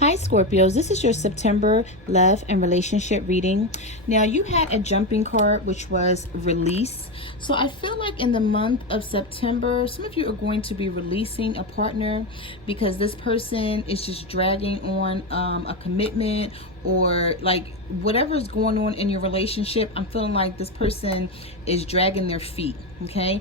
Hi Scorpios, this is your September love and relationship reading. Now you had a jumping card which was release. So I feel like in the month of September, some of you are going to be releasing a partner because this person is just dragging on a commitment, or like whatever's going on in your relationship. I'm feeling like this person is dragging their feet. Okay,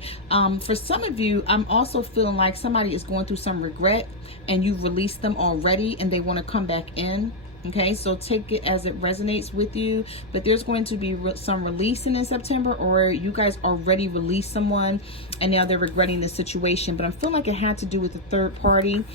for some of you, I'm also feeling like somebody is going through some regret and you've released them already and they want to come back in. Okay, so take it as it resonates with you, but there's going to be some releasing in September, or you guys already released someone and now they're regretting the situation. But I'm feeling like it had to do with the third party,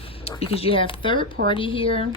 because you have third party here,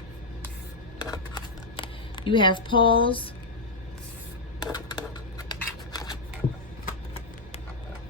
you have pause,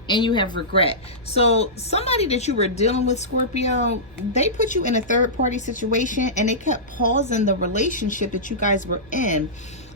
and you have regret. So somebody that you were dealing with, Scorpio, they put you in a third party situation and they kept pausing the relationship that you guys were in.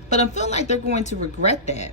But I'm feeling like they're going to regret that.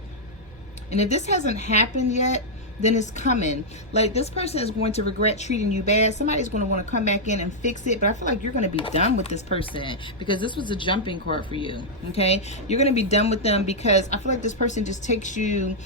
And if this hasn't happened yet, then it's coming. Like, this person is going to regret treating you bad. Somebody's going to want to come back in and fix it. But I feel like you're going to be done with this person, because this was a jumping card for you. Okay, you're going to be done with them because I feel like this person just takes you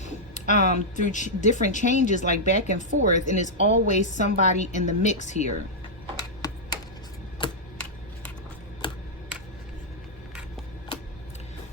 through different changes, like back and forth, and there's always somebody in the mix here.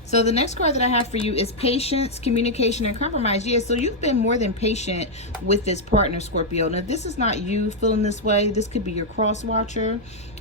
So the next card that I have for you is patience, communication, and compromise. Yeah, so you've been more than patient with this partner, Scorpio. Now, this is not you feeling this way. This could be your cross watcher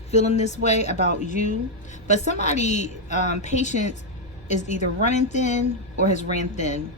feeling this way about you. But somebody, patience is either running thin or has ran thin.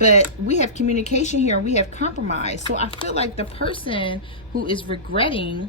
But we have communication here and we have compromise. So I feel like the person who is regretting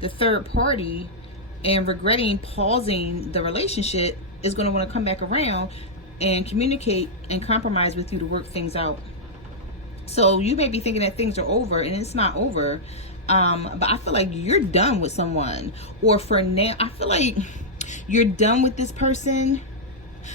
the third party and regretting pausing the relationship is going to want to come back around and communicate and compromise with you to work things out. So you may be thinking that things are over, and it's not over. But I feel like you're done with someone, or for now, I feel like you're done with this person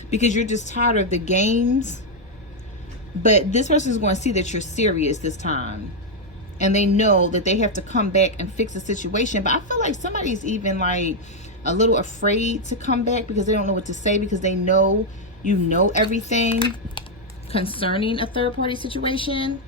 because you're just tired of the games. But this person is going to see that you're serious this time, and they know that they have to come back and fix the situation. But I feel like somebody's even like a little afraid to come back because they don't know what to say, because they know you know everything concerning a third party situation.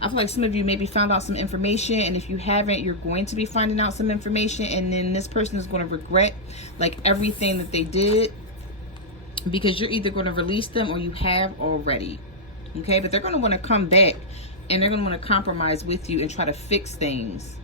I feel like some of you maybe found out some information, and if you haven't, you're going to be finding out some information, and then this person is going to regret like everything that they did, because you're either going to release them or you have already. Okay, but they're going to want to come back and they're going to want to compromise with you and try to fix things.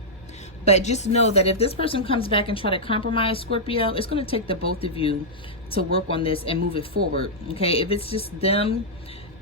But just know that if this person comes back and try to compromise, Scorpio, it's going to take the both of you to work on this and move it forward. Okay, if it's just them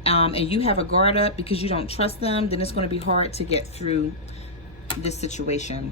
and you have a guard up because you don't trust them, then it's going to be hard to get through this situation.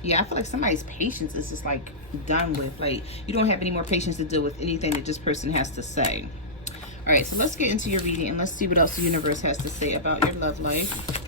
Yeah, I feel like somebody's patience is just like done with. Like, you don't have any more patience to deal with anything that this person has to say. All right, so let's get into your reading and let's see what else the universe has to say about your love life.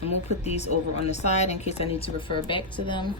And we'll put these over on the side in case I need to refer back to them.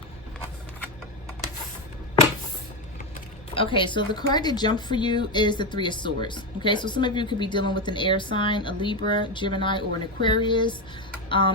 Okay, so the card that jumped for you is the Three of Swords. Okay, so some of you could be dealing with an air sign, a Libra, Gemini, or an Aquarius.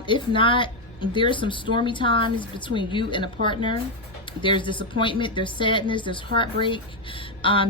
If not, there's some stormy times between you and a partner. There's disappointment, there's sadness, there's heartbreak.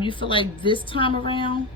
You feel like this time around,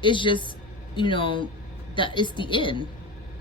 it's just, you know, that it's the end.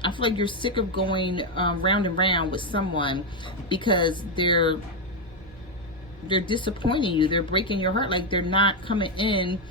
I feel like you're sick of going round and round with someone because they're disappointing you. They're breaking your heart. Like, they're not coming in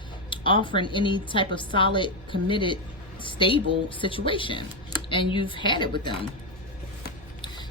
offering any type of solid, committed, stable situation. And you've had it with them.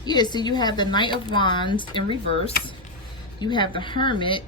Yeah, so you have the Knight of Wands in reverse. You have the Hermit.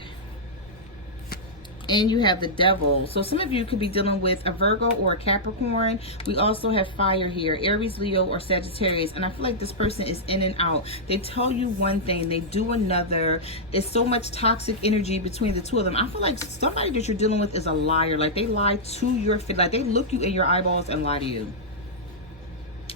And you have the Devil. So some of you could be dealing with a Virgo or a Capricorn. We also have fire here, Aries, Leo, or Sagittarius. And I feel like this person is in and out. They tell you one thing, they do another. It's so much toxic energy between the two of them. I feel like somebody that you're dealing with is a liar. Like, they lie to your face. Like, they look you in your eyeballs and lie to you.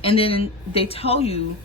And then they tell you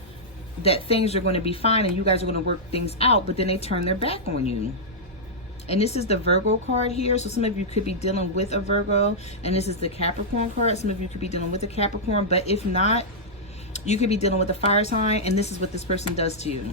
that things are going to be fine and you guys are going to work things out, but then they turn their back on you. And this is the Virgo card here. So some of you could be dealing with a Virgo. And this is the Capricorn card. Some of you could be dealing with a Capricorn. But if not, you could be dealing with a fire sign. And this is what this person does to you.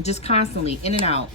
Just constantly in and out.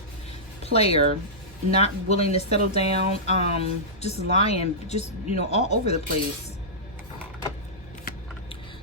Player. not willing to settle down, just lying, just, you know, all over the place.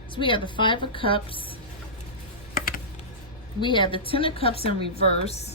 So we have the Five of Cups. We have the Ten of Cups in reverse.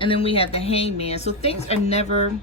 And then we have the Hangman. So things are never,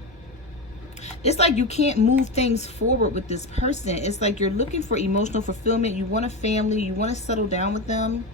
it's like you can't move things forward with this person. It's like you're looking for emotional fulfillment. You want a family. You want to settle down with them.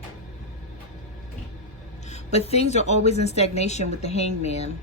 But things are always in stagnation with the Hangman.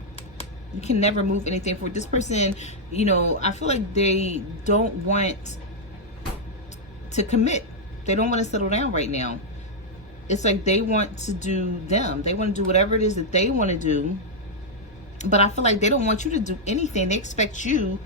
You can never move anything forward. This person, you know, I feel like they don't want to commit. They don't want to settle down right now. It's like they want to do them. They want to do whatever it is that they want to do. But I feel like they don't want you to do anything. They expect you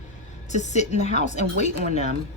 to sit in the house and wait on them.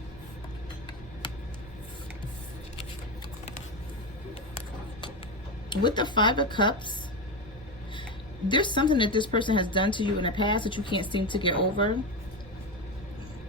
With the Five of Cups, there's something that this person has done to you in the past that you can't seem to get over.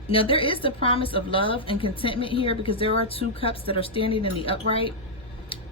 Now, there is the promise of love and contentment here because there are two cups that are standing in the upright.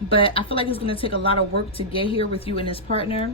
But I feel like it's going to take a lot of work to get here with you and this partner,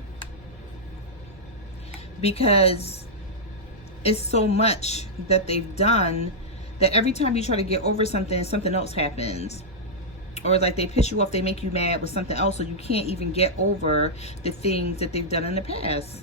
because it's so much that they've done that every time you try to get over something, something else happens. Or like they piss you off, they make you mad with something else, so you can't even get over the things that they've done in the past.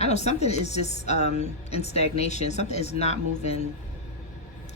I know something is just in stagnation. Something is not moving.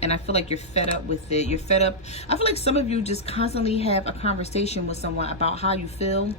And I feel like you're fed up with it. You're fed up. I feel like some of you just constantly have a conversation with someone about how you feel.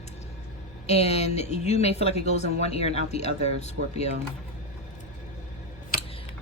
And you may feel like it goes in one ear and out the other, Scorpio.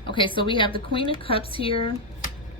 Okay, so we have the Queen of Cups here.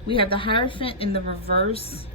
We have the Hierophant in the reverse.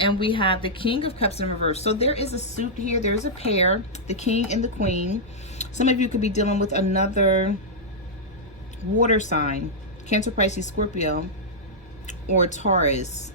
And we have the King of Cups in reverse. So there is a suit here. There's a pair, the King and the Queen. Some of you could be dealing with another water sign. Cancer, Pisces, Scorpio, or Taurus.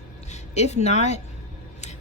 If not,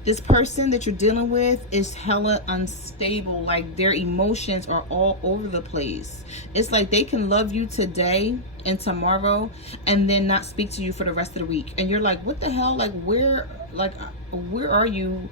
this person that you're dealing with is hella unstable. Like their emotions are all over the place. It's like they can love you today and tomorrow and then not speak to you for the rest of the week. And you're like, what the hell? Like where are you?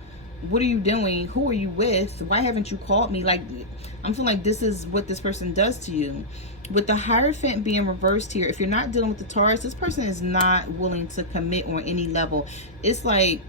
What are you doing? Who are you with? Why haven't you called me? Like, I'm feeling like this is what this person does to you. With the Hierophant being reversed here, if you're not dealing with the Taurus, this person is not willing to commit on any level. It's like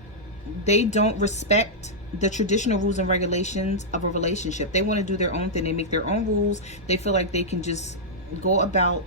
they don't respect the traditional rules and regulations of a relationship. They want to do their own thing. They make their own rules. They feel like they can just go about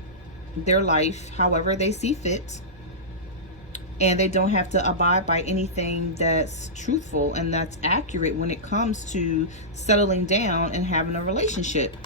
their life however they see fit. And they don't have to abide by anything that's truthful and that's accurate when it comes to settling down and having a relationship.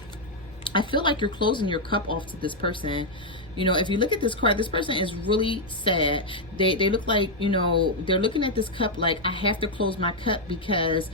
I feel like you're closing your cup off to this person. You know, if you look at this card, this person is really sad. They look like, you know, they're looking at this cup like, I have to close my cup because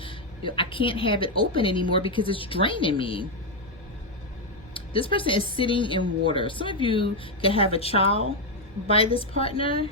I can't have it open anymore because it's draining me. This person is sitting in water. Some of you could have a child by this partner.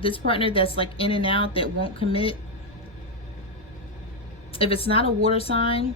This partner that's like in and out, that won't commit. If it's not a water sign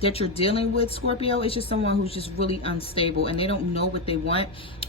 that you're dealing with, Scorpio, it's just someone who's just really unstable and they don't know what they want,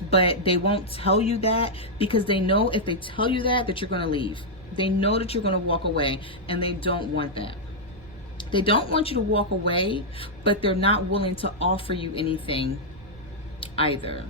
but they won't tell you that because they know if they tell you that you're going to leave. They know that you're going to walk away, and they don't want that. They don't want you to walk away, but they're not willing to offer you anything either.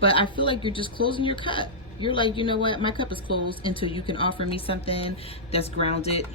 But I feel like you're just closing your cup. You're like, you know what? My cup is closed until you can offer me something that's grounded.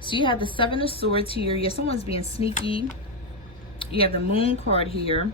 So you have the Seven of Swords here. Yeah, someone's being sneaky. You have the Moon card here.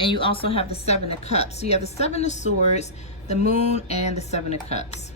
And you also have the Seven of Cups. So you have the Seven of Swords, the Moon, and the Seven of Cups.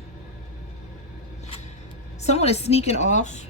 Someone is sneaking off,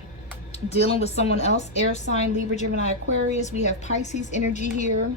dealing with someone else. Air sign, Libra, Gemini, Aquarius. We have Pisces energy here.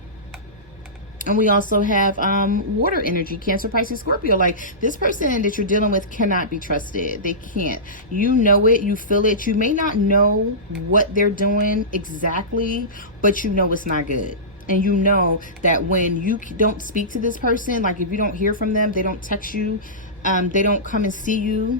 And we also have water energy, Cancer, Pisces, Scorpio. Like, this person that you're dealing with cannot be trusted. They can't. You know it. You feel it. You may not know what they're doing exactly, but you know it's not good. And you know that when you don't speak to this person, like if you don't hear from them, they don't text you, they don't come and see you,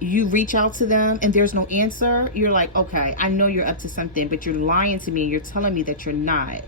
you reach out to them and there's no answer, you're like, okay, I know you're up to something, but you're lying to me. You're telling me that you're not.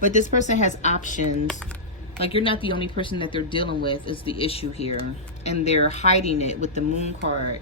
But this person has options. Like, you're not the only person that they're dealing with is the issue here. And they're hiding it with the Moon card.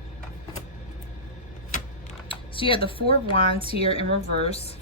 So you have the Four of Wands here in reverse.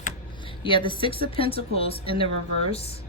You have the Six of Pentacles in the reverse.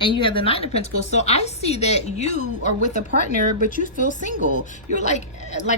And you have the Nine of Pentacles. So I see that you are with a partner, but you feel single. You're like,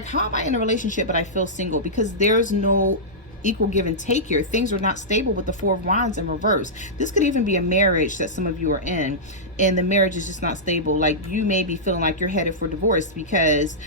how am I in a relationship, but I feel single? Because there's no equal give and take here. Things are not stable with the Four of Wands in reverse. This could even be a marriage that some of you are in, and the marriage is just not stable. Like, you may be feeling like you're headed for divorce, because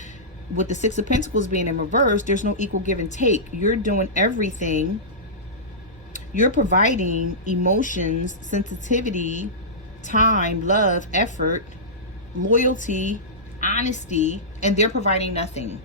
with the Six of Pentacles being in reverse, there's no equal give and take. You're doing everything. You're providing emotions, sensitivity, time, love, effort, loyalty, honesty, and they're providing nothing.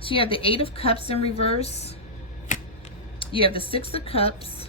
So you have the Eight of Cups in reverse. You have the Six of Cups.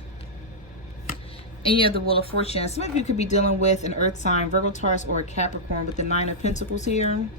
And you have the Wheel of Fortune. Some of you could be dealing with an Earth sign, Virgo, Taurus, or a Capricorn with the Nine of Pentacles here.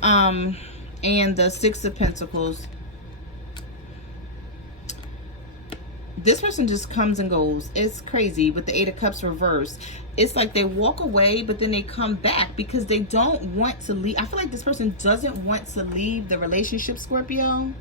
And the Six of Pentacles. This person just comes and goes. It's crazy with the Eight of Cups reverse. It's like they walk away, but then they come back because they don't want to leave. I feel like this person doesn't want to leave the relationship, Scorpio,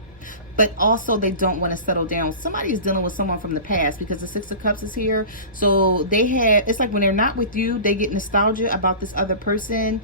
but also they don't want to settle down. Somebody is dealing with someone from the past because the Six of Cups is here. So they had, it's like when they're not with you, they get nostalgia about this other person,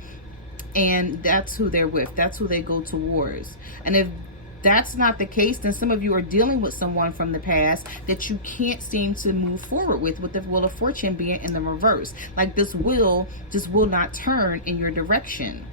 and that's who they're with. That's who they go towards. And if that's not the case, then some of you are dealing with someone from the past that you can't seem to move forward with the Wheel of Fortune being in the reverse. Like, this wheel just will not turn in your direction.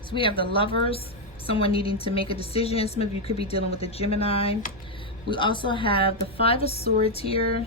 So we have the Lovers, someone needing to make a decision. Some of you could be dealing with a Gemini. We also have the Five of Swords here.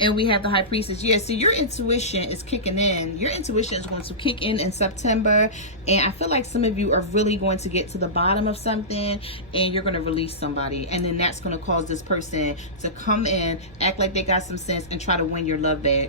And we have the High Priestess. Yeah, so your intuition is kicking in. Your intuition is going to kick in September. And I feel like some of you are really going to get to the bottom of something, and you're going to release somebody. And then that's going to cause this person to come in, act like they got some sense, and try to win your love back.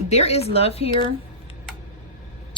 There is love here.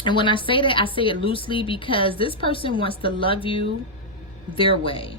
And when I say that, I say it loosely because this person wants to love you their way.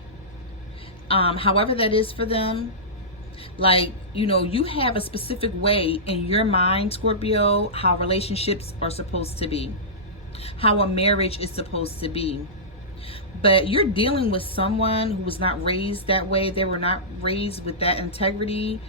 However that is for them. Like, you know, you have a specific way in your mind, Scorpio, how relationships are supposed to be, how a marriage is supposed to be. But you're dealing with someone who was not raised that way. They were not raised with that integrity.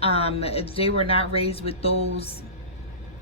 They were not raised with those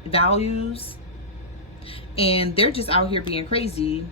values. And they're just out here being crazy.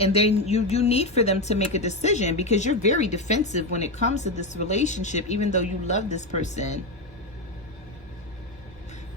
And then you need for them to make a decision, because you're very defensive when it comes to this relationship, even though you love this person.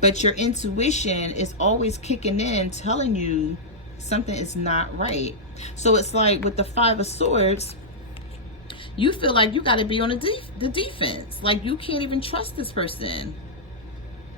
But your intuition is always kicking in, telling you something is not right. So it's like with the Five of Swords, you feel like you got to be on the defense. Like, you can't even trust this person.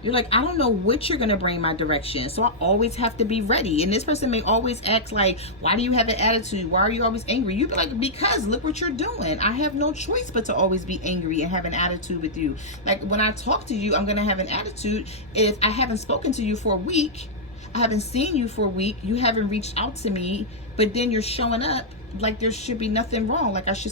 You're like, I don't know what you're going to bring my direction, so I always have to be ready. And this person may always act like, why do you have an attitude? Why are you always angry? You'd be like, because look what you're doing. I have no choice but to always be angry and have an attitude with you. Like, when I talk to you, I'm going to have an attitude. If I haven't spoken to you for a week, I haven't seen you for a week, you haven't reached out to me, but then you're showing up like there should be nothing wrong, like I should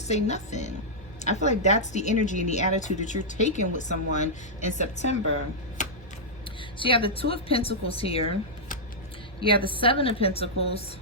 say nothing. I feel like that's the energy and the attitude that you're taking with someone in September. So you have the Two of Pentacles here. You have the Seven of Pentacles.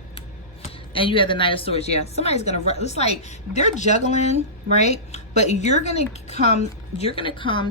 And you have the Knight of Swords. Yeah, somebody's going to... It's like they're juggling, right? But you're going to come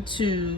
to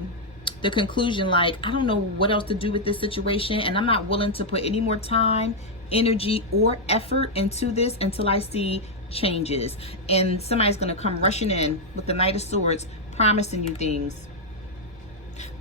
the conclusion, like, I don't know what else to do with this situation. And I'm not willing to put any more time, energy, or effort into this until I see changes. And somebody's going to come rushing in with the Knight of Swords, promising you things.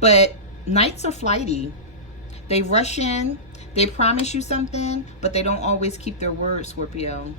But Knights are flighty. They rush in, they promise you something, but they don't always keep their word, Scorpio.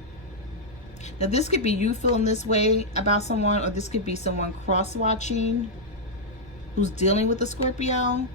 Now, this could be you feeling this way about someone, or this could be someone cross-watching who's dealing with a Scorpio.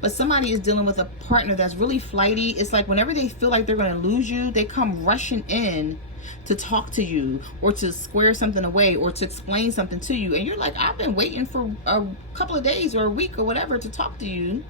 But somebody is dealing with a partner that's really flighty. It's like whenever they feel like they're going to lose you, they come rushing in to talk to you, or to square something away, or to explain something to you. And you're like, I've been waiting for a couple of days or a week or whatever to talk to you.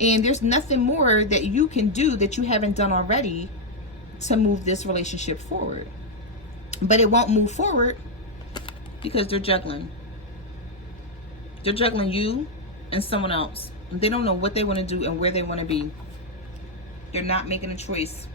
And there's nothing more that you can do that you haven't done already to move this relationship forward. But it won't move forward because they're juggling. They're juggling you and someone else. They don't know what they want to do and where they want to be. They're not making a choice.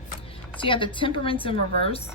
So you have the Temperance in reverse.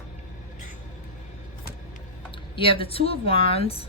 You have the Two of Wands.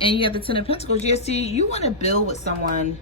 And you have the Ten of Pentacles. Yeah, see, you want to build with someone.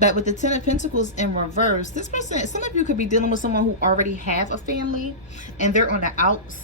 But with the Ten of Pentacles in reverse, this person, some of you could be dealing with someone who already have a family. And they're on the outs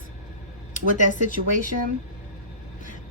with that situation.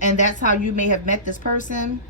And that's how you may have met this person.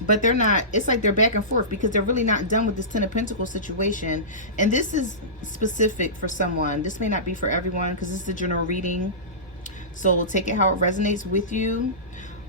But they're not, it's like they're back and forth because they're really not done with this Ten of Pentacles situation. And this is specific for someone. This may not be for everyone because this is a general reading. So take it how it resonates with you.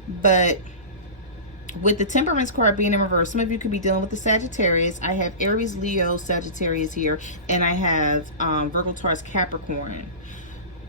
But with the Temperance card being in reverse, some of you could be dealing with the Sagittarius. I have Aries, Leo, Sagittarius here. And I have Virgo, Taurus, Capricorn.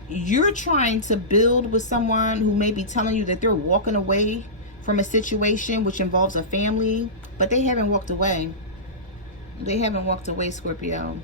You're trying to build with someone who may be telling you that they're walking away from a situation which involves a family, but they haven't walked away. They haven't walked away, Scorpio.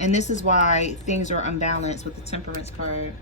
And this is why things are unbalanced with the Temperance card.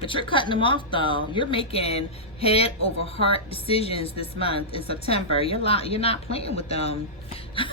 But you're cutting them off, though. You're making head over heart decisions this month in September. You're not playing with them.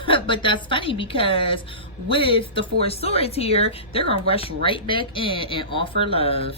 But that's funny because with the Four of Swords here, they're going to rush right back in and offer love.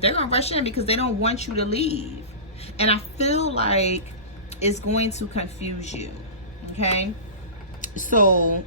They're going to rush in because they don't want you to leave. And I feel like it's going to confuse you. Okay? So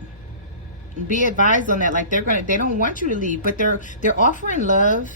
be advised on that. Like they don't want you to leave, but they're offering love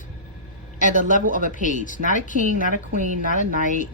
at the level of a page, not a king, not a queen, not a knight.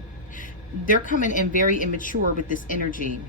They're coming in very immature with this energy.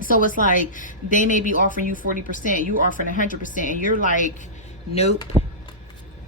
So it's like they may be offering you 40%, you offering 100%, and you're like, nope,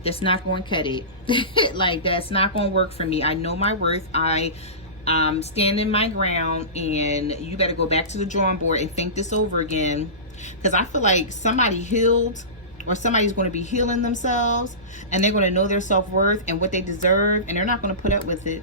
that's not going to cut it. Like, that's not going to work for me. I know my worth. I'm standing my ground, and you better go back to the drawing board and think this over again. Because I feel like somebody healed, or somebody's going to be healing themselves, and they're going to know their self-worth and what they deserve, and they're not going to put up with it.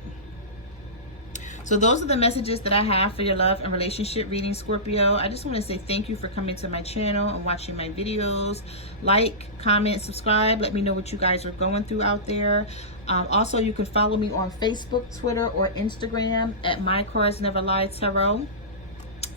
So those are the messages that I have for your love and relationship reading, Scorpio. I just want to say thank you for coming to my channel and watching my videos. Like, comment, subscribe. Let me know what you guys are going through out there. Also, you can follow me on Facebook, Twitter, or Instagram at My Cards Never Lie Tarot.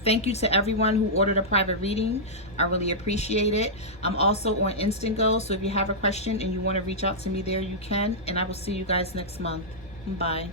Thank you to everyone who ordered a private reading. I really appreciate it. I'm also on Instant Go, so if you have a question and you want to reach out to me there, you can. And I will see you guys next month. Bye.